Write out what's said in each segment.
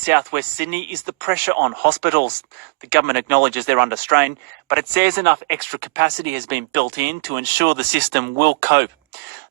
southwest Sydney is the pressure on hospitals. The government acknowledges they're under strain, but it says enough extra capacity has been built in to ensure the system will cope.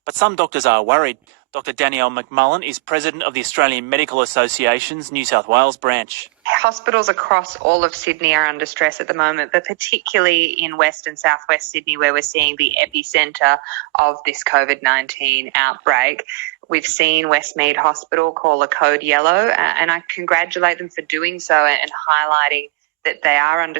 But some doctors are worried. Dr Danielle McMullen is president of the Australian Medical Association's New South Wales branch. Hospitals across all of Sydney are under stress at the moment, but particularly in West and Southwest Sydney, where we're seeing the epicentre of this COVID-19 outbreak. We've seen Westmead Hospital call a code yellow, and I congratulate them for doing so and highlighting that they are under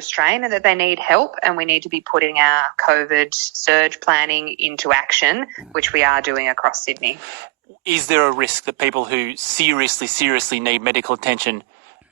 strain and that they need help, and we need to be putting our COVID surge planning into action, which we are doing across Sydney. Is there a risk that people who seriously need medical attention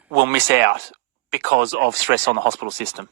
will miss out because of stress on the hospital system?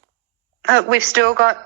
We've still got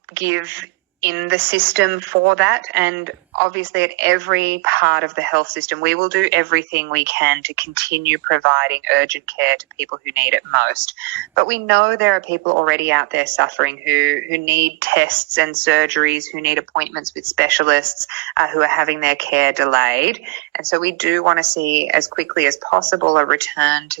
give in the system for that, and obviously at every part of the health system we will do everything we can to continue providing urgent care to people who need it most. But we know there are people already out there suffering who need tests and surgeries, who need appointments with specialists, who are having their care delayed. And so we do want to see as quickly as possible a return to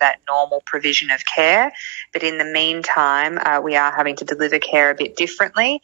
that normal provision of care. But in the meantime, we are having to deliver care a bit differently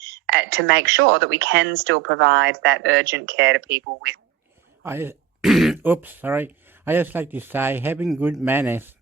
to make sure that we can still provide that urgent care to people with. I just like to say, having good manners,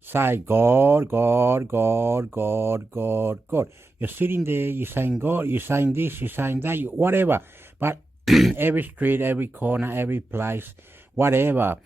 say God, God, God, God, God, God. You're sitting there, you're saying God, you're saying this, you're saying that, whatever. But every street, every corner, every place, whatever.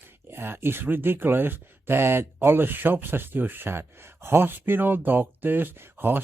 It's ridiculous that all the shops are still shut. Hospital doctors are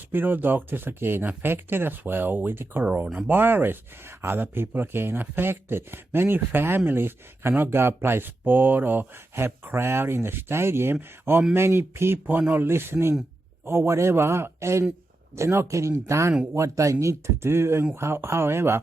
getting affected as well with the coronavirus. Other people are getting affected. Many families cannot go play sport or have crowd in the stadium, or many people are not listening or whatever, and they're not getting done what they need to do. And however,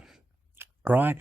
right?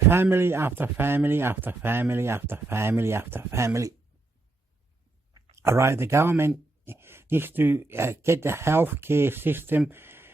Family after family after family after family after family. All right, the government needs to get the healthcare system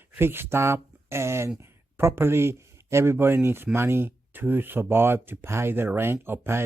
fixed up and properly. Everybody needs money to survive, to pay the rent or pay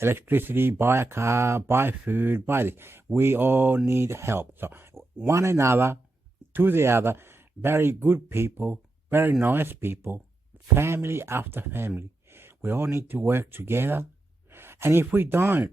electricity, buy a car, buy food, buy this. We all need help. So one another, to the other, very good people, very nice people, family after family. We all need to work together. And if we don't,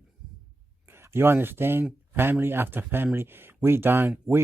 you understand, family after family, we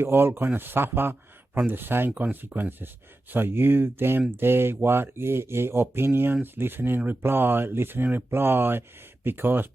all going to suffer from the same consequences. So you, them, they, what, opinions, listen and reply, because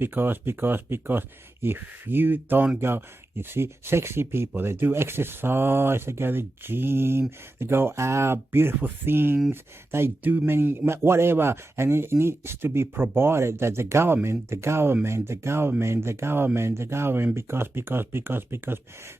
if you don't go, you see, sexy people, they do exercise, they go to the gym, they go out, beautiful things, they do many, whatever, and it needs to be provided that the government, because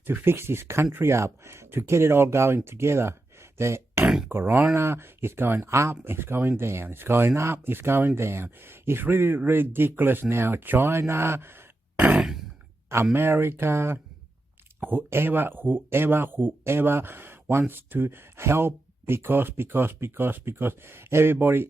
to fix this country up, to get it all going together. The corona is going up, it's going down, it's going up, it's going down. It's really ridiculous now. China, America, whoever wants to help because everybody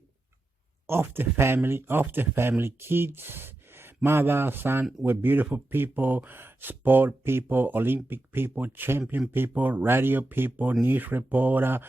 of the family, kids, mother, son, we're beautiful people, sport people, Olympic people, champion people, radio people, news reporter,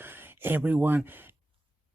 everyone.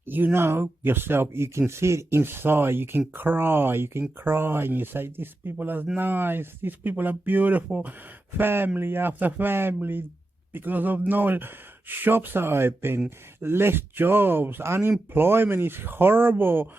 You know yourself, you can see it inside, you can cry, and you say, these people are nice, these people are beautiful, family after family, because of no shops are open, less jobs, unemployment is horrible,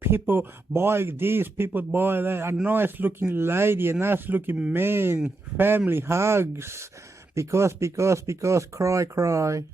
people buy this, people buy that, a nice looking lady, a nice looking man, family hugs, because, cry.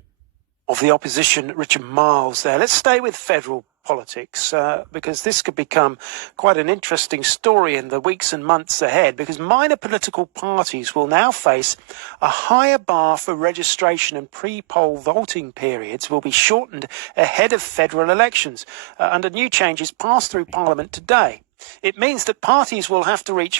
Of the opposition, Richard Miles there. Let's stay with federal politics because this could become quite an interesting story in the weeks and months ahead, because minor political parties will now face a higher bar for registration, and pre-poll voting periods will be shortened ahead of federal elections under new changes passed through Parliament today. It means that parties will have to reach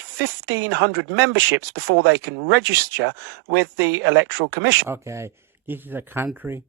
1,500 memberships before they can register with the Electoral Commission. Okay, this is a country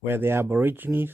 where the Aborigines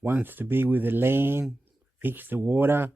wants to be with the land, fix the water,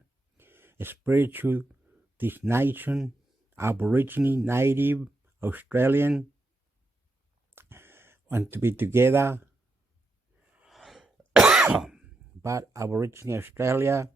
spiritual, this nation, Aborigine, Native, Australian want to be together. But Aborigine Australia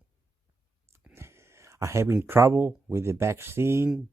are having trouble with the vaccine,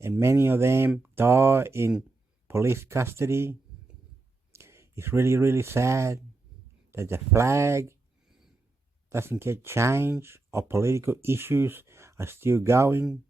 and many of them die in police custody. It's really, really sad that the flag doesn't get changed, or political issues are still going.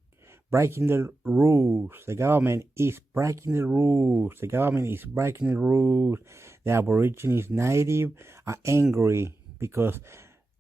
Breaking the rules. The government is breaking the rules. The government is breaking the rules. The Aborigines Native are angry because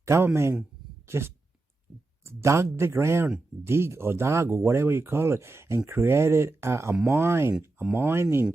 government just dug the ground, or whatever you call it, and created a mining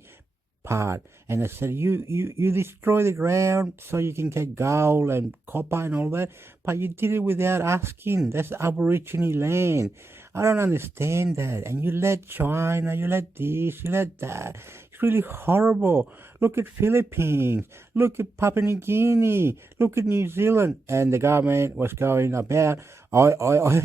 part. And they said, you destroy the ground so you can get gold and copper and all that, but you did it without asking. That's Aborigine land. I don't understand that. And you let China, you let this, you let that. It's really horrible. Look at Philippines. Look at Papua New Guinea. Look at New Zealand. And the government was going about,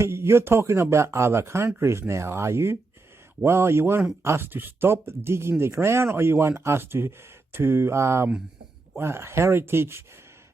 you're talking about other countries now, are you? Well, you want us to stop digging the ground, or you want us to heritage,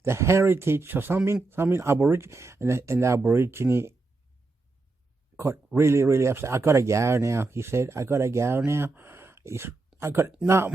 the heritage or something Aborigine, and the Aborigine got really, really upset. I gotta go now, he said. I gotta go now. No,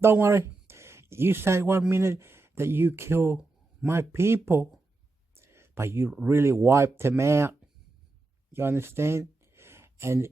don't worry. You say 1 minute that you kill my people, but you really wiped them out. You understand? And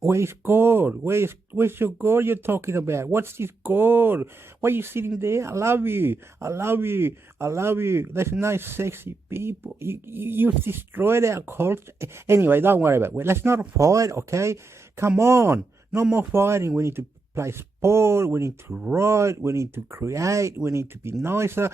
where's God? Where's your God you're talking about? What's this God? Why are you sitting there? I love you. I love you. I love you. That's nice, sexy people. You've destroyed our culture. Anyway, don't worry about it. Let's not fight, okay? Come on. No more fighting. We need to play sport. We need to write. We need to create. We need to be nicer.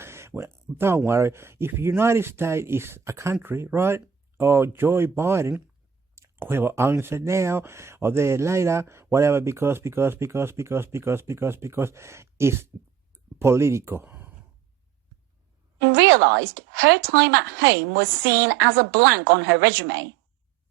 Don't worry. If United States is a country, right? Or Joe Biden, whoever owns it now or there later, whatever, because it's political. Realised her time at home was seen as a blank on her resume.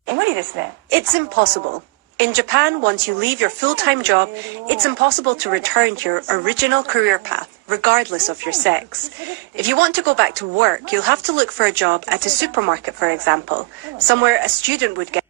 It's impossible. In Japan, once you leave your full-time job, it's impossible to return to your original career path, regardless of your sex. If you want to go back to work, you'll have to look for a job at a supermarket, for example, somewhere a student would get.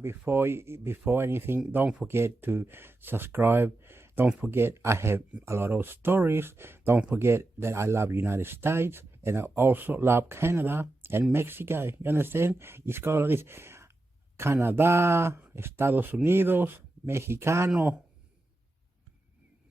Before anything, don't forget to subscribe. Don't forget I have a lot of stories. Don't forget that I love United States, and I also love Canada and Mexico. You understand? It's got all this. Canadá, Estados Unidos, Mexicano.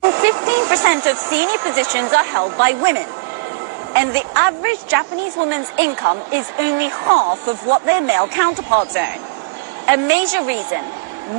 15% of senior positions are held by women, and the average Japanese woman's income is only half of what their male counterparts earn. A major reason,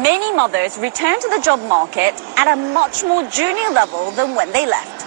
many mothers return to the job market at a much more junior level than when they left.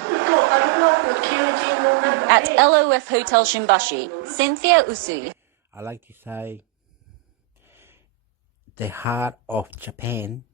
At LOF Hotel Shimbashi, Cynthia Usui. I like to say, the heart of Japan,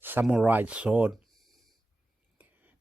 samurai sword,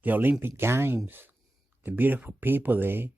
the Olympic Games, the beautiful people there,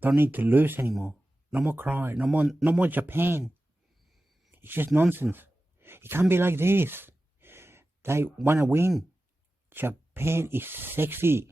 don't need to lose anymore. No more cry, no more Japan. It's just nonsense. It can't be like this. They want to win. Japan is sexy.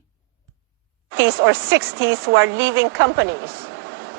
Or 60s who are leaving companies.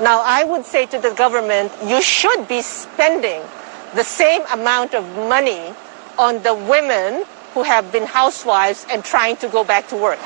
Now, I would say to the government, you should be spending the same amount of money on the women who have been housewives and trying to go back to work.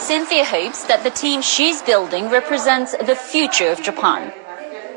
Cynthia hopes that the team she's building represents the future of Japan.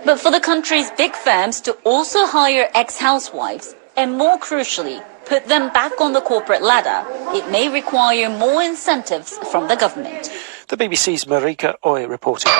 But for the country's big firms to also hire ex-housewives, and more crucially, put them back on the corporate ladder, it may require more incentives from the government. The BBC's Marika Oy reporting.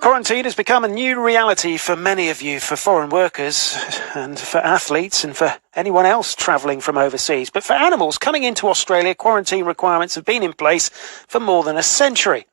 Quarantine has become a new reality for many of you, for foreign workers and for athletes and for anyone else travelling from overseas. But for animals coming into Australia, quarantine requirements have been in place for more than a century.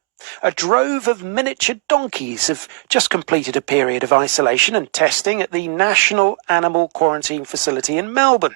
A drove of miniature donkeys have just completed a period of isolation and testing at the National Animal Quarantine Facility in Melbourne.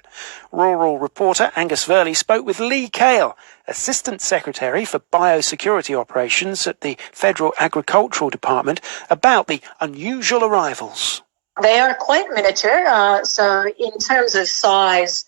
Rural reporter Angus Verley spoke with Lee Cale, Assistant Secretary for Biosecurity Operations at the Federal Agricultural Department, about the unusual arrivals. They are quite miniature, so in terms of size,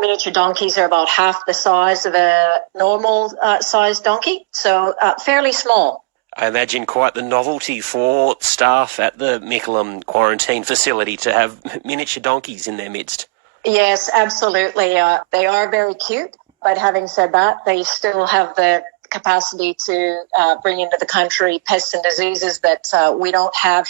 miniature donkeys are about half the size of a normal sized donkey, so fairly small. I imagine quite the novelty for staff at the Mickleham quarantine facility to have miniature donkeys in their midst. Yes, absolutely. They are very cute, but having said that, they still have the capacity to bring into the country pests and diseases that we don't have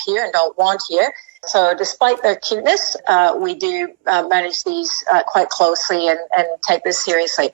here and don't want here. So despite their cuteness, we do manage these quite closely and take this seriously.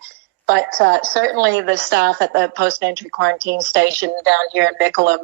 But certainly the staff at the post-entry quarantine station down here in Mickleham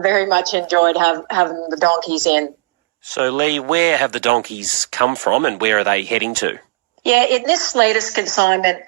very much enjoyed having the donkeys in. So, Lee, where have the donkeys come from and where are they heading to? Yeah, in this latest consignment,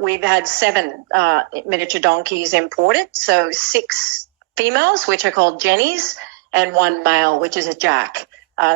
we've had 7 miniature donkeys imported, so 6 females, which are called Jennies, and 1 male, which is a Jack.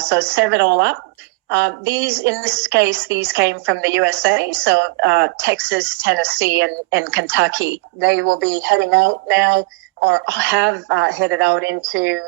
So 7 all up. In this case, these came from the USA, so Texas, Tennessee, and Kentucky. They will be heading out now, or have headed out into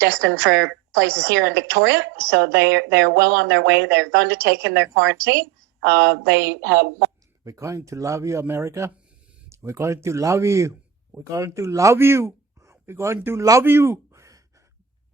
destined for places here in Victoria. So they're well on their way. They've undertaken their quarantine. They have. We're going to love you, America. We're going to love you. We're going to love you. We're going to love you.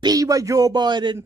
Be my Joe Biden.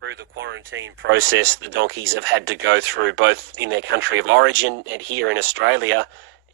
Through the quarantine process the donkeys have had to go through, both in their country of origin and here in Australia,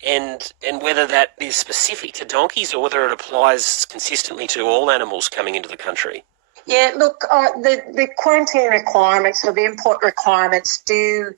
and whether that is specific to donkeys or whether it applies consistently to all animals coming into the country. Yeah, look, the quarantine requirements or the import requirements do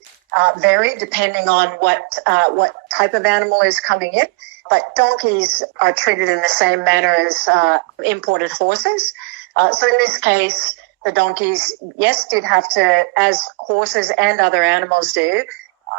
vary depending on what type of animal is coming in. But donkeys are treated in the same manner as imported horses. So in this case, the donkeys, yes, did have to, as horses and other animals do,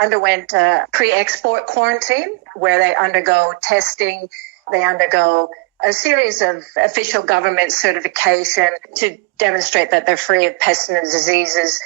underwent pre-export quarantine where they undergo testing, they undergo a series of official government certification to demonstrate that they're free of pests and diseases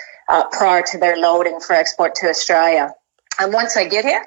prior to their loading for export to Australia. And once they get here,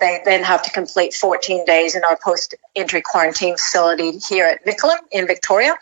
they then have to complete 14 days in our post-entry quarantine facility here at Mickleham in Victoria.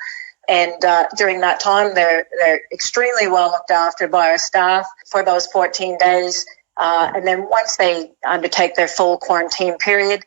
And during that time, they're extremely well looked after by our staff for those 14 days. And then once they undertake their full quarantine period,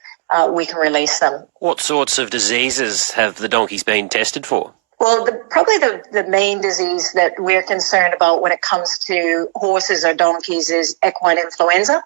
we can release them. What sorts of diseases have the donkeys been tested for? Well, probably the main disease that we're concerned about when it comes to horses or donkeys is equine influenza.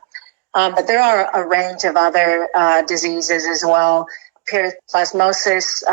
But there are a range of other diseases as well, pyroplasmosis,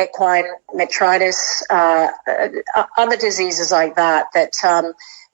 equine metritis, other diseases like that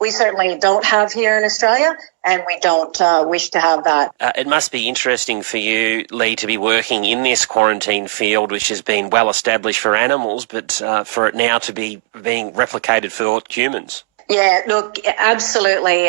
we certainly don't have here in Australia, and we don't wish to have that. It must be interesting for you, Lee, to be working in this quarantine field, which has been well established for animals, but for it now to be being replicated for humans. Yeah, look, absolutely.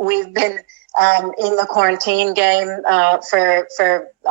We've been in the quarantine game for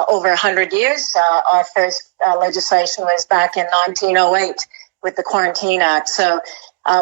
over 100 years. Our first legislation was back in 1908 with the Quarantine Act. So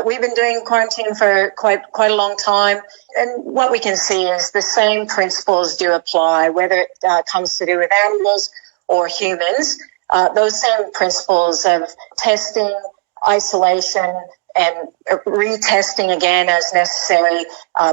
we've been doing quarantine for quite a long time. And what we can see is the same principles do apply, whether it comes to do with animals or humans. Those same principles of testing, isolation, and retesting again as necessary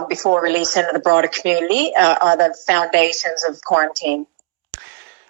before release into the broader community are the foundations of quarantine.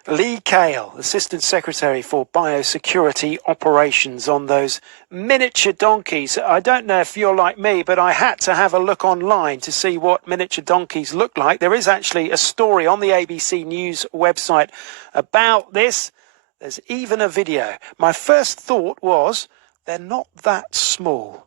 Lee Cale, Assistant Secretary for Biosecurity Operations, on those miniature donkeys. I don't know if you're like me, but I had to have a look online to see what miniature donkeys look like. There is actually a story on the ABC News website about this. There's even a video. My first thought was, they're not that small.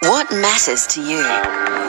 What matters to you?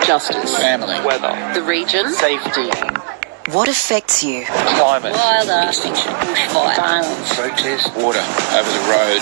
Justice. Family. Weather. The region. Safety. What affects you? Climate. Weather. Extinction. Bushfire. Violence. Protest. Water. Over the road.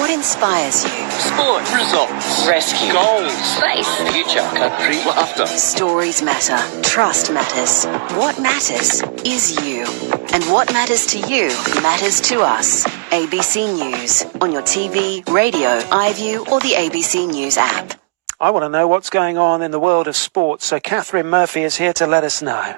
What inspires you? Sport. Results. Rescue. Goals. Space. Future. Country. Laughter. Stories matter. Trust matters. What matters is you. And what matters to you matters to us. ABC News on your TV, radio, iView or the ABC News app. I want to know what's going on in the world of sports, so Catherine Murphy is here to let us know.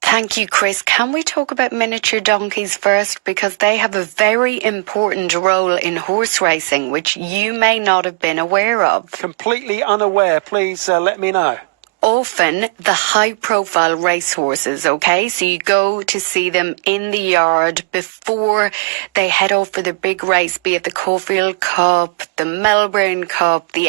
Thank you, Chris. Can we talk about miniature donkeys first? Because they have a very important role in horse racing, which you may not have been aware of. Completely unaware. Please let me know. Often the high-profile racehorses, okay? So you go to see them in the yard before they head off for the big race, be it the Caulfield Cup, the Melbourne Cup, the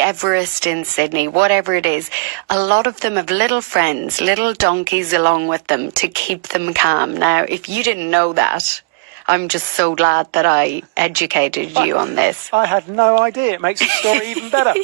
Everest in Sydney, whatever it is. A lot of them have little friends, little donkeys along with them to keep them calm. Now, if you didn't know that, I'm just so glad that I educated you on this. I had no idea. It makes the story even better.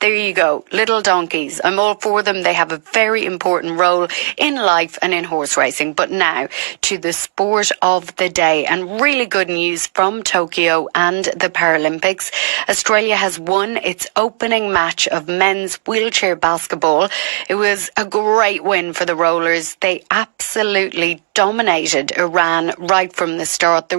There you go. Little donkeys. I'm all for them. They have a very important role in life and in horse racing. But now to the sport of the day, and really good news from Tokyo and the Paralympics. Australia has won its opening match of men's wheelchair basketball. It was a great win for the Rollers. They absolutely dominated Iran right from the start. The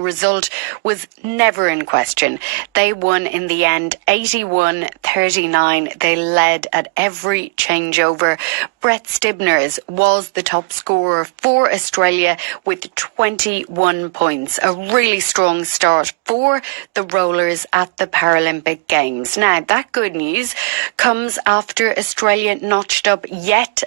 result was never in question. They won in the end 81-39. They led at every changeover. Brett Stibners was the top scorer for Australia with 21 points. A really strong start for the Rollers at the Paralympic Games. Now, that good news comes after Australia notched up yet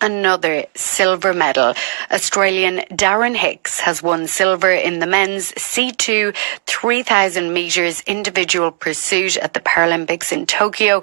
another silver medal. Australian Darren Hicks has won silver in the men's C2 3,000 metres individual pursuit at the Paralympics in Tokyo.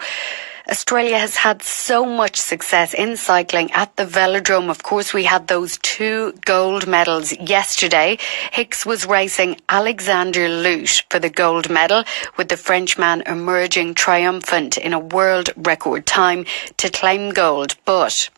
Australia has had so much success in cycling at the velodrome. Of course, we had those 2 gold medals yesterday. Hicks was racing Alexander Lute for the gold medal, with the Frenchman emerging triumphant in a world record time to claim gold. But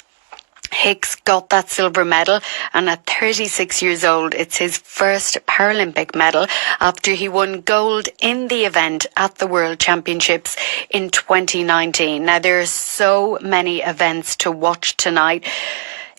Hicks got that silver medal, and at 36 years old, it's his first Paralympic medal after he won gold in the event at the World Championships in 2019. Now, there are so many events to watch tonight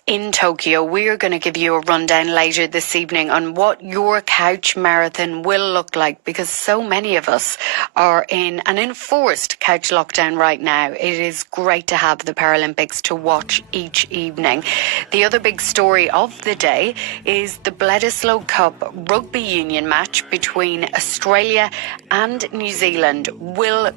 in Tokyo. We're going to give you a rundown later this evening on what your couch marathon will look like, because so many of us are in an enforced couch lockdown right now. It is great to have the Paralympics to watch each evening. The other big story of the day is the Bledisloe Cup rugby union match between Australia and New Zealand will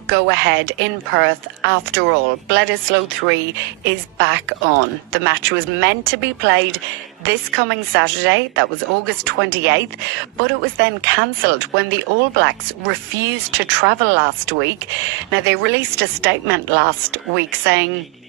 go ahead in Perth after all. Bledisloe 3 is back on. The match was meant to be played this coming Saturday, that was August 28th, but it was then cancelled when the All Blacks refused to travel last week. Now, they released a statement last week saying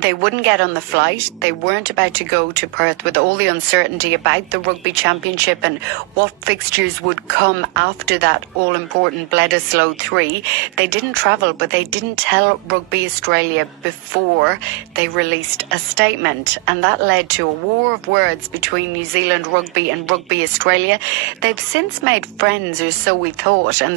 they wouldn't get on the flight. They weren't about to go to Perth with all the uncertainty about the Rugby Championship and what fixtures would come after that all-important Bledisloe 3. They didn't travel, but they didn't tell Rugby Australia before they released a statement. And that led to a war of words between New Zealand Rugby and Rugby Australia. They've since made friends, or so we thought, and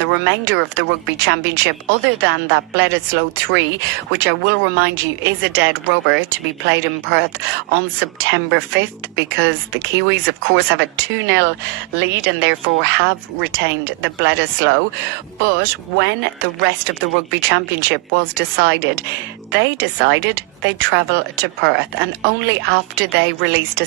the remainder of the Rugby Championship, other than that Bledisloe 3, which I will remind you is a dead rubber, to be played in Perth on September 5th, because the Kiwis, of course, have a 2-0 lead and therefore have retained the Bledisloe. But when the rest of the Rugby Championship was decided, they decided they'd travel to Perth, and only after they released a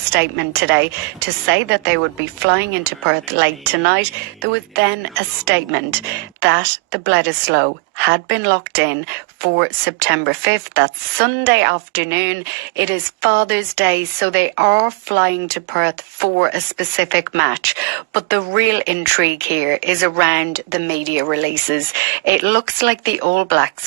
statement today to say that they would be flying into Perth late tonight, there was then a statement that the Bledisloe had been locked in for September 5th. That's Sunday afternoon. It is Father's Day, so they are flying to Perth for a specific match. But the real intrigue here is around the media releases. It looks like the All Blacks,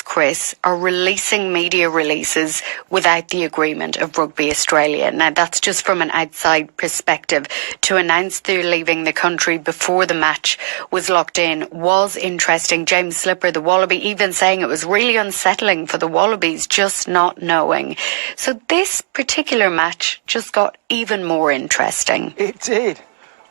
Chris, are releasing media releases without the agreement of Rugby Australia. Now, that's just from an outside perspective. To announce they're leaving the country before the match was locked in was interesting. James Slipper, the Wallaby, even saying it was really unsettling for the Wallabies just not knowing. So this particular match just got even more interesting. It did.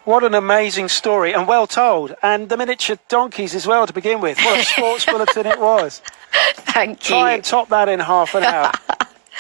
What an amazing story, and well told. And the miniature donkeys as well to begin with. What a sports bulletin it was. Thank you. Try and top that in half an hour.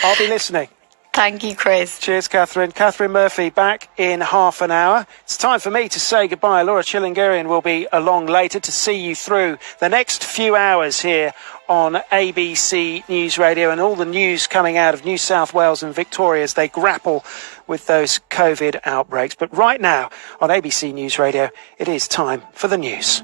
I'll be listening. Thank you, Chris. Cheers, Catherine. Catherine Murphy back in half an hour. It's time for me to say goodbye. Laura Chillingarian will be along later to see you through the next few hours here on ABC News Radio and all the news coming out of New South Wales and Victoria as they grapple with those COVID outbreaks. But right now on ABC News Radio, it is time for the news.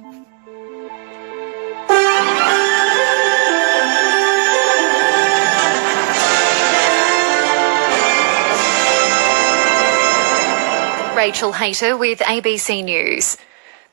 Rachel Hayter with ABC News.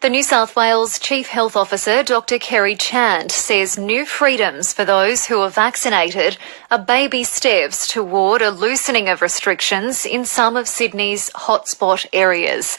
The New South Wales Chief Health Officer, Dr. Kerry Chant, says new freedoms for those who are vaccinated are baby steps toward a loosening of restrictions in some of Sydney's hotspot areas.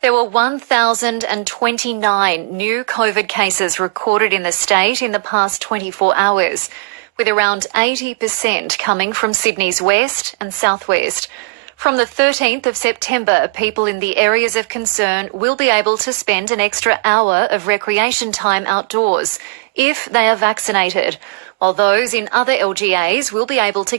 There were 1,029 new COVID cases recorded in the state in the past 24 hours, with around 80% coming from Sydney's west and southwest. From the 13th of September, people in the areas of concern will be able to spend an extra hour of recreation time outdoors if they are vaccinated, while those in other LGAs will be able to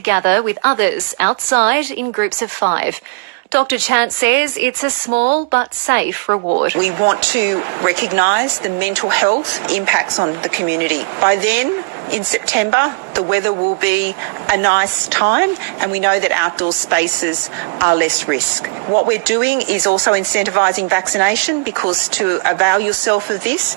gather with others outside in groups of 5. Dr. Chant says it's a small but safe reward. We want to recognise the mental health impacts on the community. By then, in September, the weather will be a nice time and we know that outdoor spaces are less risk. What we're doing is also incentivising vaccination because to avail yourself of this,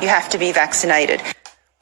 you have to be vaccinated.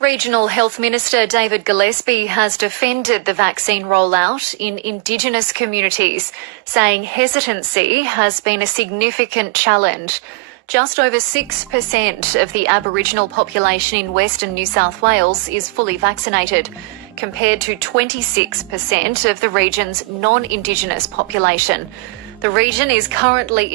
Regional Health Minister David Gillespie has defended the vaccine rollout in Indigenous communities, saying hesitancy has been a significant challenge. Just over 6% of the Aboriginal population in Western New South Wales is fully vaccinated, compared to 26% of the region's non-Indigenous population. The region is currently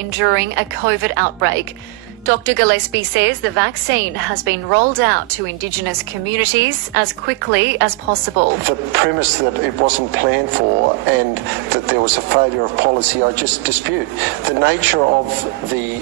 enduring a COVID outbreak. Dr. Gillespie says the vaccine has been rolled out to Indigenous communities as quickly as possible. The premise that it wasn't planned for and that there was a failure of policy, I just dispute. The nature of the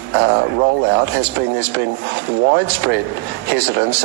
rollout has been there's been widespread hesitance.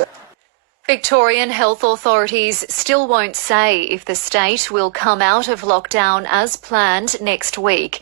Victorian health authorities still won't say if the state will come out of lockdown as planned next week,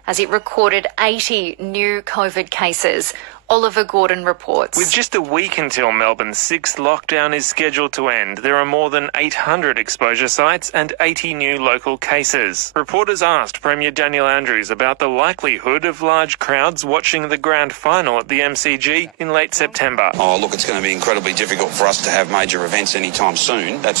as it recorded 80 new COVID cases. Oliver Gordon reports. With just a week until Melbourne's 6th lockdown is scheduled to end, there are more than 800 exposure sites and 80 new local cases. Reporters asked Premier Daniel Andrews about the likelihood of large crowds watching the grand final at the MCG in late September. Oh, look, it's going to be incredibly difficult for us to have major events anytime soon. That's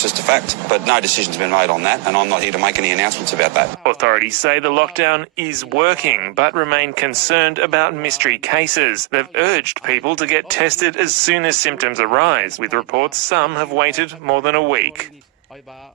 just a fact. But no decision's been made on that, and I'm not here to make any announcements about that. Authorities say the lockdown is working, but remain concerned about mystery cases. They've urged people to get tested as soon as symptoms arise, with reports some have waited more than a week.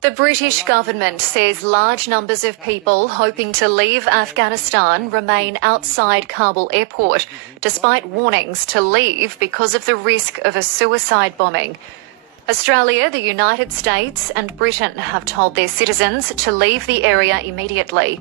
The British government says large numbers of people hoping to leave Afghanistan remain outside Kabul airport, despite warnings to leave because of the risk of a suicide bombing. Australia, the United States and Britain have told their citizens to leave the area immediately.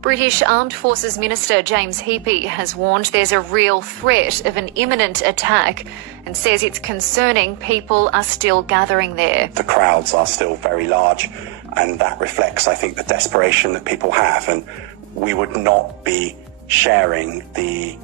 British Armed Forces Minister James Heappey has warned there's a real threat of an imminent attack and says it's concerning people are still gathering there. The crowds are still very large and that reflects, I think, the desperation that people have, and we would not be sharing the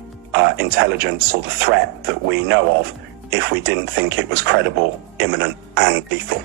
intelligence or the threat that we know of if we didn't think it was credible, imminent and lethal.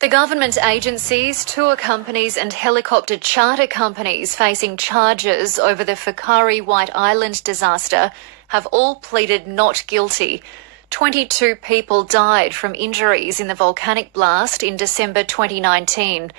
The government agencies, tour companies and helicopter charter companies facing charges over the Whakaari White Island disaster have all pleaded not guilty. 22 people died from injuries in the volcanic blast in December 2019.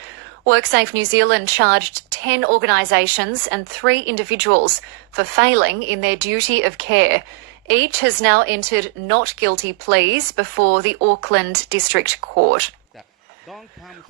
WorkSafe New Zealand charged 10 organisations and 3 individuals for failing in their duty of care. Each has now entered not guilty pleas before the Auckland District Court.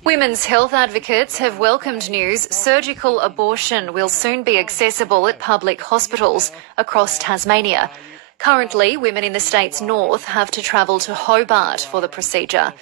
Women's health advocates have welcomed news surgical abortion will soon be accessible at public hospitals across Tasmania. Currently, women in the state's north have to travel to Hobart for the procedure.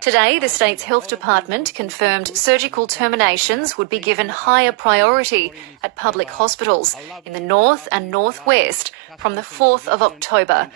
Today, the state's health department confirmed surgical terminations would be given higher priority at public hospitals in the north and northwest from the 4th of October.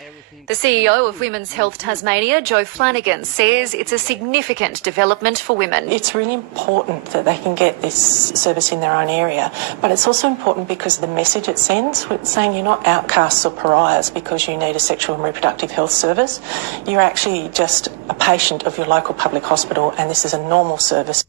The CEO of Women's Health Tasmania, Jo Flanagan, says it's a significant development for women. It's really important that they can get this service in their own area, but it's also important because of the message it sends. It's saying you're not outcasts or pariahs because you need a sexual and reproductive health service. You're actually just a patient of your local public hospital, and this is a normal service.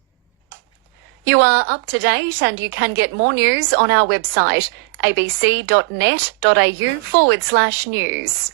You are up to date, and you can get more news on our website, abc.net.au/news.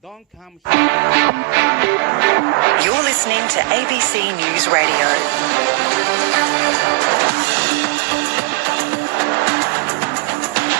You're listening to ABC News Radio.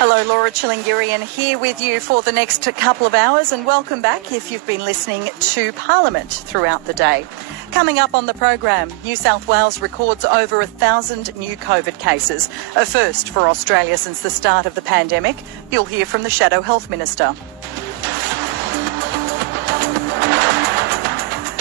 Hello, Laura Chilingirian here with you for the next couple of hours, and welcome back if you've been listening to Parliament throughout the day. Coming up on the program, New South Wales records over 1,000 new COVID cases, a first for Australia since the start of the pandemic. You'll hear from the Shadow Health Minister.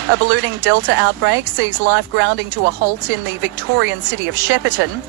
A ballooning Delta outbreak sees life grounding to a halt in the Victorian city of Shepparton.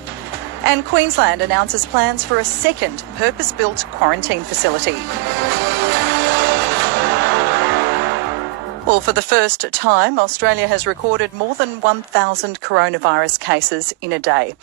And Queensland announces plans for a second purpose-built quarantine facility. Well, for the first time, Australia has recorded more than 1,000 coronavirus cases in a day.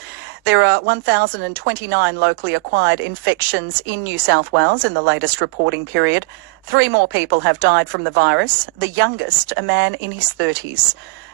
There are 1,029 locally acquired infections in New South Wales in the latest reporting period. 3 more people have died from the virus, the youngest a man in his 30s.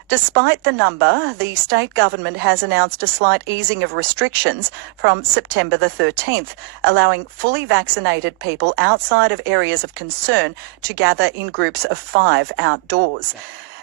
Despite the number, the state government has announced a slight easing of restrictions from September the 13th, allowing fully vaccinated people outside of areas of concern to gather in groups of 5 outdoors.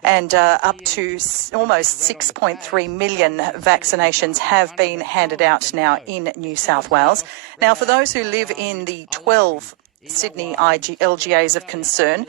And up to almost 6.3 million vaccinations have been handed out now in New South Wales. Now, for those who live in the 12 Sydney LGAs of concern,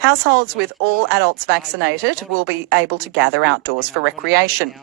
households with all adults vaccinated will be able to gather outdoors for recreation.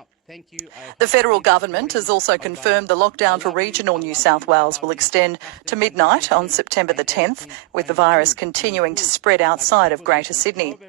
The federal government has also confirmed the lockdown for regional New South Wales will extend to midnight on September the 10th, with the virus continuing to spread outside of Greater Sydney.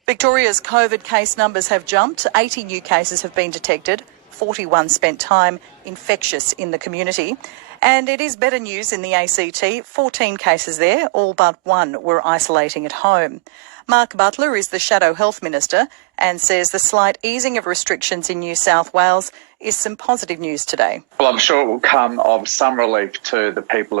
Victoria's COVID case numbers have jumped. 80 new cases have been detected, 41 spent time infectious in the community. And it is better news in the ACT. 14 cases there, all but 1 were isolating at home. Mark Butler is the Shadow Health Minister and says the slight easing of restrictions in New South Wales is some positive news today. Well, I'm sure it will come of some relief to the people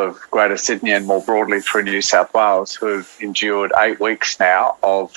of Greater Sydney and more broadly through New South Wales, who have endured 8 weeks now of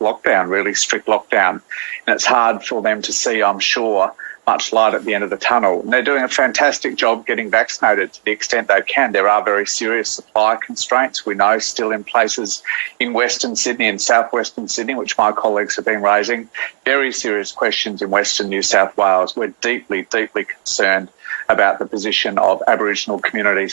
lockdown, really strict lockdown. And it's hard for them to see, I'm sure, much light at the end of the tunnel. And they're doing a fantastic job getting vaccinated to the extent they can. There are very serious supply constraints, we know, still in places in Western Sydney and southwestern Sydney, which my colleagues have been raising. Very serious questions in Western New South Wales. We're deeply, deeply concerned about the position of Aboriginal communities,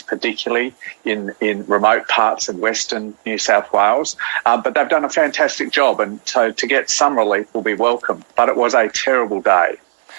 particularly in remote parts of Western New South Wales. But they've done a fantastic job, and so to get some relief will be welcome. But it was a terrible day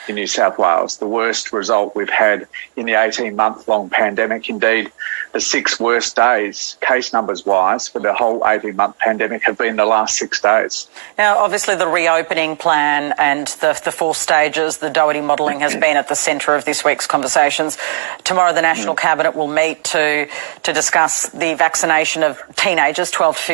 in New South Wales, the worst result we've had in the 18-month-long pandemic. Indeed, the 6 worst days, case numbers-wise, for the whole 18-month pandemic have been the last 6 days. Now, obviously, the reopening plan and the 4 stages, the Doherty modelling has been at the centre of this week's conversations. Tomorrow, the National Cabinet will meet to discuss the vaccination of teenagers, 12 to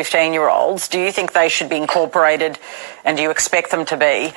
15-year-olds. Do you think they should be incorporated, and do you expect them to be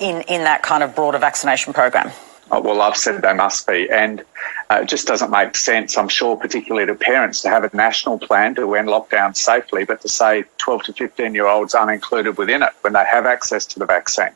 in that kind of broader vaccination program? Oh, well, I've said they must be, and it just doesn't make sense, I'm sure, particularly to parents, to have a national plan to end lockdown safely, but to say 12 to 15-year-olds aren't included within it when they have access to the vaccine.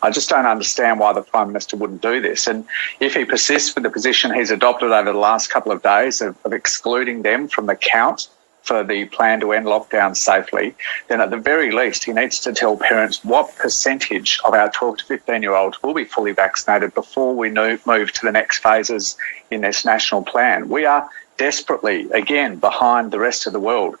I just don't understand why the Prime Minister wouldn't do this. And if he persists with the position he's adopted over the last couple of days of excluding them from the count for the plan to end lockdown safely, then at the very least he needs to tell parents what percentage of our 12 to 15-year-olds will be fully vaccinated before we move to the next phases in this national plan. We are desperately, again, behind the rest of the world.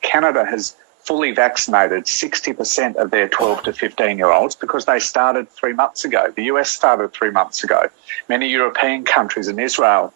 Canada has fully vaccinated 60% of their 12 to 15-year-olds because they started 3 months ago. The US started 3 months ago. Many European countries and Israel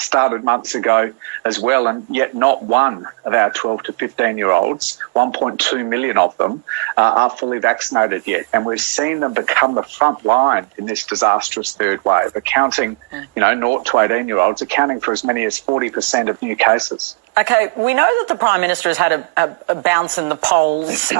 started months ago as well, and yet not one of our 12 to 15-year-olds, 1.2 million of them, are fully vaccinated yet. And we've seen them become the front line in this disastrous third wave, accounting, 0 to 18-year-olds, accounting for as many as 40% of new cases. Okay, we know that the Prime Minister has had a bounce in the polls,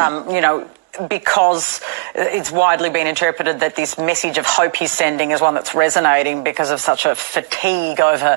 because it's widely been interpreted that this message of hope he's sending is one that's resonating because of such a fatigue over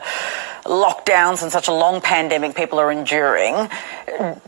lockdowns and such a long pandemic people are enduring.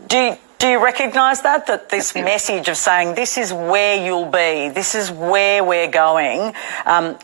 Do you recognise that this message of saying this is where you'll be, this is where we're going,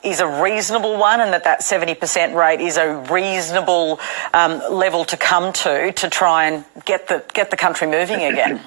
is a reasonable one, and that 70% rate is a reasonable level to come to try and get the country moving again?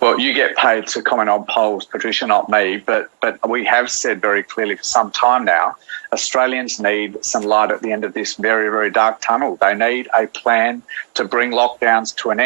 Well, you get paid to comment on polls, Patricia, not me, but we have said very clearly for some time now, Australians need some light at the end of this very, very dark tunnel. They need a plan to bring lockdowns to an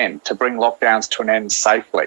end, safely.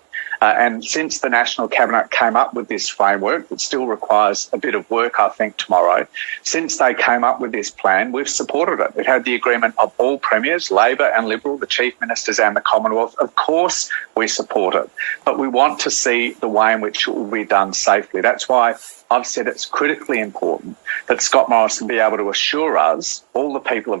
And since the National Cabinet came up with this framework, that still requires a bit of work, I think, tomorrow, since they came up with this plan, we've supported it. It had the agreement of all premiers, Labor and Liberal, the chief ministers and the Commonwealth. Of course we support it, but we want to see the way in which it will be done safely. That's why I've said it's critically important that Scott Morrison be able to assure us, all the people of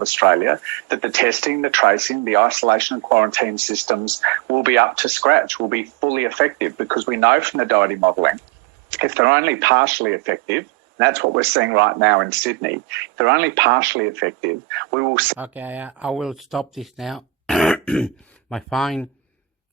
Australia, that the testing, the tracing, the isolation and quarantine systems will be up to scratch, will be fully effective, because we know from the Doherty modelling, if they're only partially effective, and that's what we're seeing right now in Sydney, if they're only partially effective, we will... Okay, I will stop this now. My phone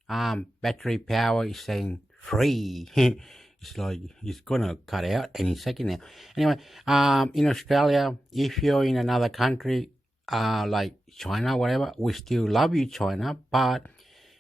battery power is saying free. It's like it's gonna cut out any second now. Anyway, in Australia, if you're in another country, like China, whatever, we still love you, China, but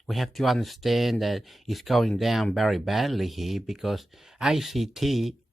we have to understand that it's going down very badly here because ACT,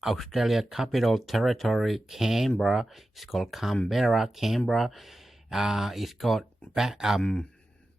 Australia Capital Territory, Canberra, it's called Canberra, it's got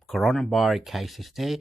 coronavirus cases there,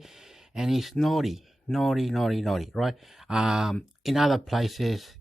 and it's naughty, right? In other places,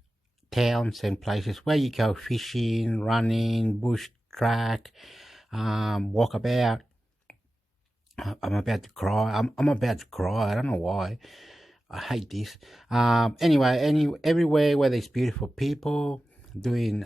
towns and places where you go fishing, running, bush track, walk about. I'm about to cry. I'm about to cry. I don't know why. I hate this. Anyway, everywhere where there's beautiful people doing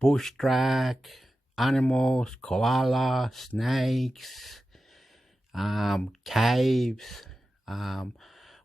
bush track, animals, koala, snakes, caves,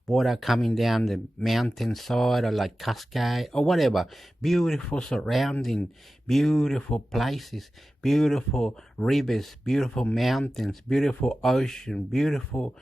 water coming down the mountainside or like cascade or whatever. Beautiful surrounding, beautiful places, beautiful rivers, beautiful mountains, beautiful ocean, beautiful,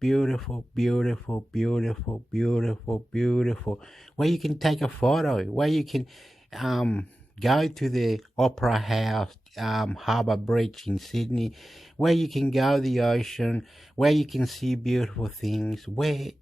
where you can take a photo, where you can go to the Opera House, Harbour Bridge in Sydney, where you can go to the ocean, where you can see beautiful things, where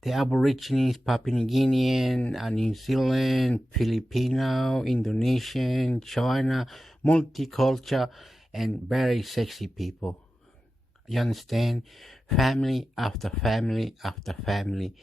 the Aborigines, Papua New Guinean, New Zealand, Filipino, Indonesian, China, multicultural and very sexy people. You understand? Family after family after family.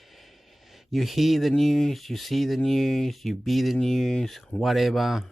You hear the news, you see the news, you be the news, whatever,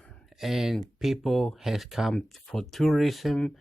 and people has come for tourism,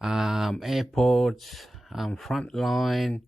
airports, frontline,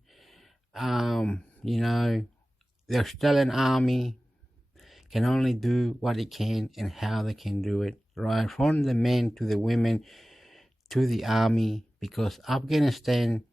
the Australian Army can only do what they can and how they can do it, right? From the men to the women to the army, because Afghanistan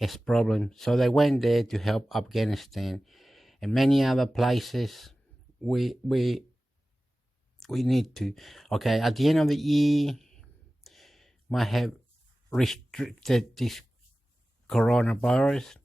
has problems. So they went there to help Afghanistan. And many other places we need to. Okay, at the end of the year, might have restricted this coronavirus.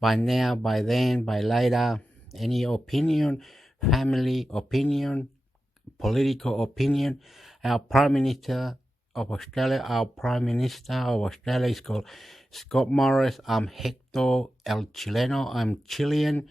By now, by then, by later, any opinion, family opinion, political opinion, our Prime Minister of Australia is called Scott Morris. I'm Hector el Chileno. I'm Chilean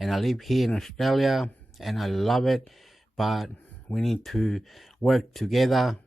and I live here in Australia and I love it, but we need to work together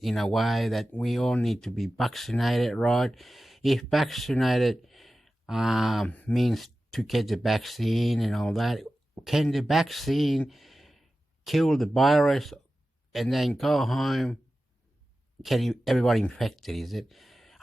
in a way that we all need to be vaccinated, right? If vaccinated means to get the vaccine and all that, can the vaccine kill the virus and then go home everybody infected, is it?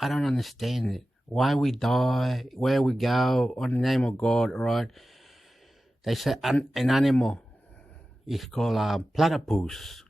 I don't understand it. Why we die, where we go, on the name of God, right? They say an animal is called platypus.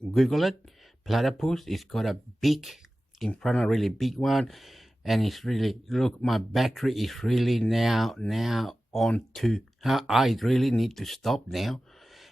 Google it. Platypus. It's got a beak in front, a really big one, and it's really, look, my battery is really now on to. I really need to stop now.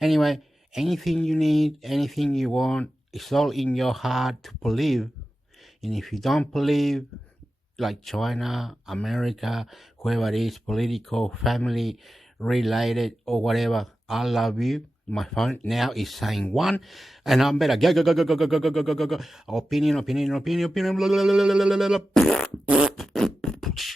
Anyway, anything you need, anything you want, it's all in your heart to believe. And if you don't believe, like China, America, whoever it is, political, family related, or whatever, I love you. My phone now is saying one, and I'm better go. Opinion.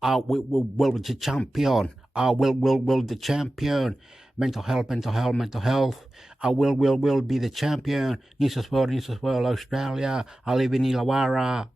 I will the champion. I will the champion. Mental health. I will be the champion. New South Wales, Australia. I live in Illawarra,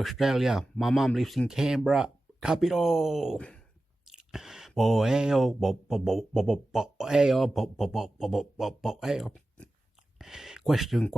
Australia. My mum lives in Canberra, capital. Question,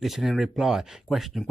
listen and reply. Question,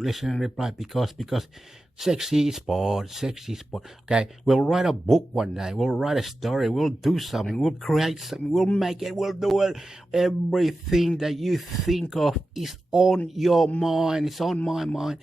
listen and reply. Because sexy sport. Okay, we'll write a book one day. We'll write a story. We'll do something. We'll create something. We'll make it. We'll do it. Everything that you think of is on your mind. It's on my mind.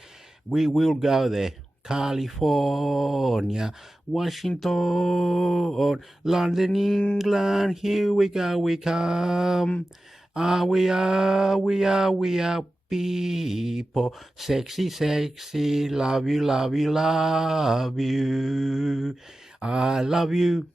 We will go there. California, Washington, London, England, here we go, we come. We are people, sexy, love you. I love you.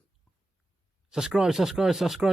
Subscribe. YouTube,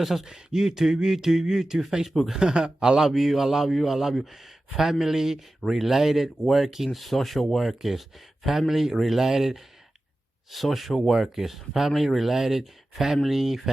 Facebook. I love you. Family related working social workers. Family related family,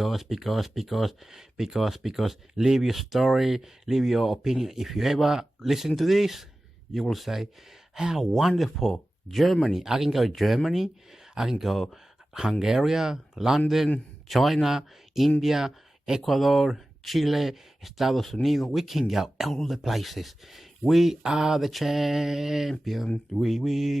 because leave your story, leave your opinion. If you ever listen to this, you will say, how wonderful. Germany, I can go Germany, I can go Hungary, London, China, India, Ecuador, Chile, Estados Unidos. We can go all the places. We are the champion. We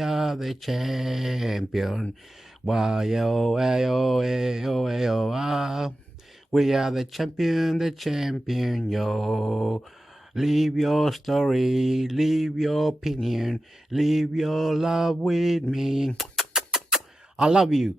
are the champion. We are the champion, yo. Leave your story, leave your opinion, leave your love with me. I love you.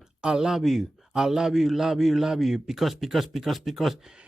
Because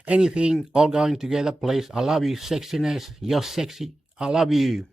anything all going together, please. I love you. Sexiness, you're sexy. I love you.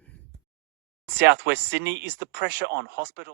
Southwest Sydney is the pressure on hospital.